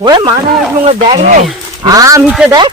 ওই মানুষ দেখ রে আমিতে দেখ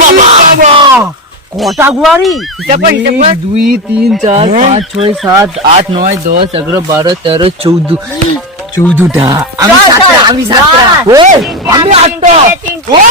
বাবা কটা গুয়ারি হিসাব কর 2 3 4 5 6 7 8 9 10 11 12 13 14টা আমি সাতটা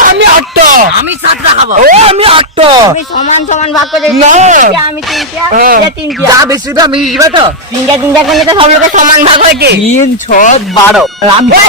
আমি 8টা আমি সাতটা খাবো আমি 8টা আমি সমান সমান ভাগ করে না। আমি তিনটা এ তিনটা যা বেশি তো আমি দিবা তো তিনটা করলে তো সব লোকের সমান ভাগ হয়েছে 3 6 12 আমি এ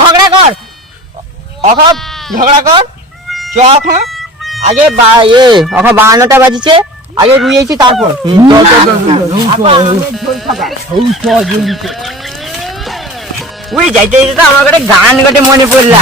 ঝগড়া কর অখব ঝগড়া কর চক হ্যাঁ আগে অখব 52টা বাজিছে আগে রুইয়েছি তারপর ওই যাইতে যাইতে তো আমার একটা গান গোটে মনে পড়লা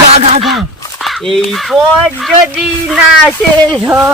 এই পথ যদি না শেষ হয়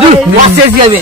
শেষ যাবে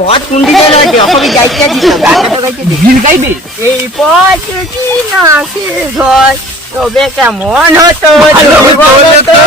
পথ কোন দিকে রয়েছে অখবই যাইতে যাচ্ছি গানটা তো গাইতে দে। ভিড় গাইবে এই পথ যদি না শেষ হয় তবে কেমন হতো তুমি বলো তো?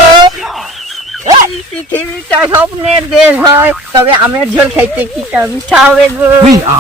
এই পৃথিবীটা স্বপ্নের দেশ হয় তবে আমের ঝোল খাইতে কি মিঠা হবে গো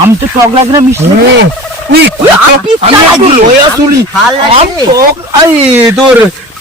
আম তো টক লাগে না মিষ্টি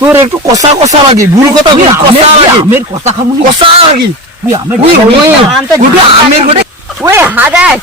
তোর একটু কষা কষা লাগে ভুল কথা কষা লাগে আমের কষা খাবো কষা লাগে আমের গোটে ওই হাজার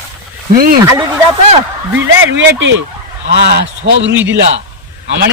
আলু দিদা তো বিলে রুয়েটি হ্যাঁ সব রুই দিলা আমার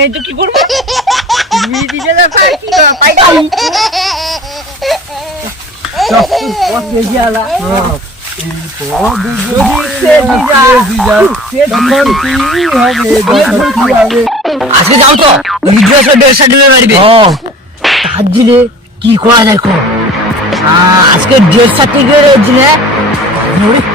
এই তো কি করবো রুই দিলে তো কি পাইকা আজকে যাও তো 150 মারবে তার দিলে কি করা দেখো আজকে 150 দিলে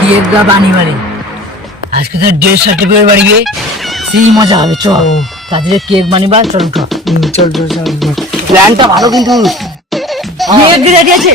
কেক গা বানি মারি আজকে তো 150 বাড়িবে সেই মজা হবে চল তাদের কেক বানিবা চল উঠো চল প্ল্যানটা ভালো কিন্তু কেক রেডি আছে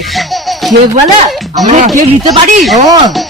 কেক বানা আমরা কেক নিতে পারি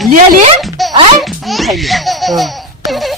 লিয়ে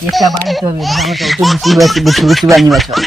কেকটা বানাতে হবে ভালো তো বেশি বানিবা চল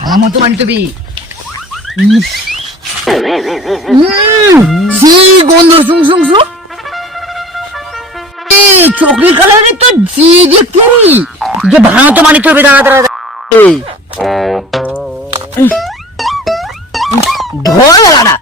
ভালো মতো বানিতে হবে গন্ধ শুং চকলেট কালারের তো জি দেখতে যে ভালো তো বানিতে হবে দাঁড়া ধর না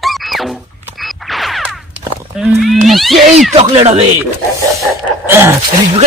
সেই চকলেট হবে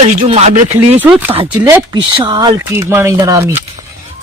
রিজু মার্বেল খেলে এসো তার জন্য বিশাল কেক বানাই দাঁড়া আমি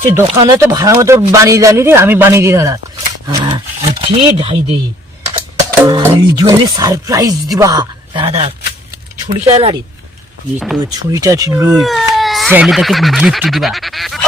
সে দোকানে তো ভালো মতো বানিয়ে জানি রে আমি বানিয়ে দিই দাঁড়া ঠিক ঢাই দিই রিজু এলে সারপ্রাইজ দিবা দাঁড়া ছুরি চালারি এই তো ছুরিটা ছিল স্যান্ডে তাকে গিফট দিবা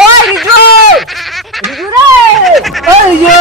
ওই রিজু রে ওই যো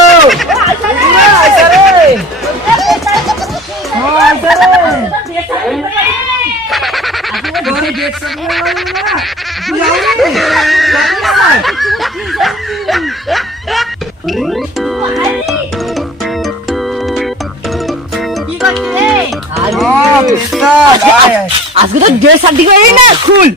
আজকে তো 150 করে না খুল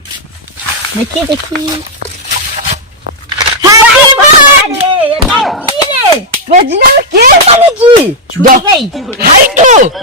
দেখি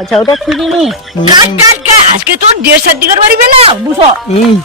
আচ্ছা ওটা খুলিনি আজকে তোর 150 করে বাড়িবে না বুঝো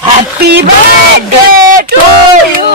happy birthday to you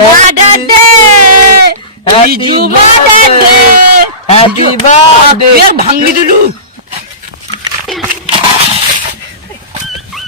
mother day রিজু মাদার ডে হ্যাপি বার্থডে ভাঙি দিলু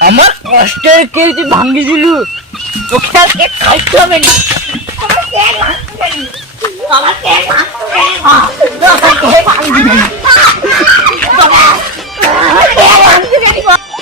আমার কষ্টের কেক ভাঙি দিলু তোকে আজকে খাইতে হবে না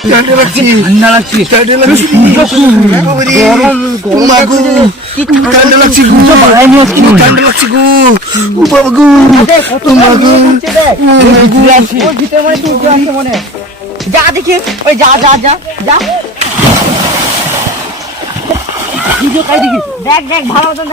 ঠান্ডা লাগছে যা দেখি ওই যা দেখ ভালো মতন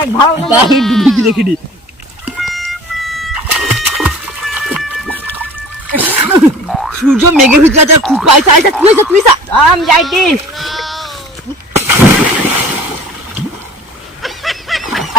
দেখি দি সূর্য মেঘে ভিতরে যা খুব পাইছে তুই যাইতি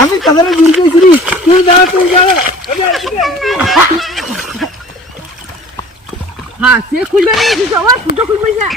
আমি কাদারে ঘুরে গেছি তুই যা হ্যাঁ সে খুলবে না সূর্য খুলবে না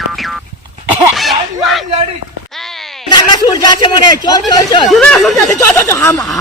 সূর্য আছে মনে চল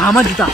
আমার জুতা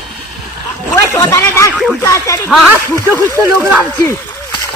ওই চোদানে দেখ সূর্য আছে হ্যাঁ সূর্য খুঁজতে লোক রাখছি।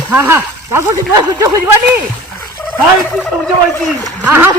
হ্যাঁ তারপর সূর্য খুঁজবানি। হ্যাঁ তুই বুঝতে পারছিস হ্যাঁ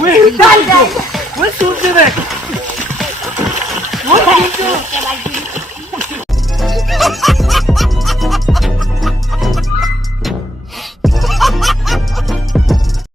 ওই সূর্য দেখ ওই সূর্য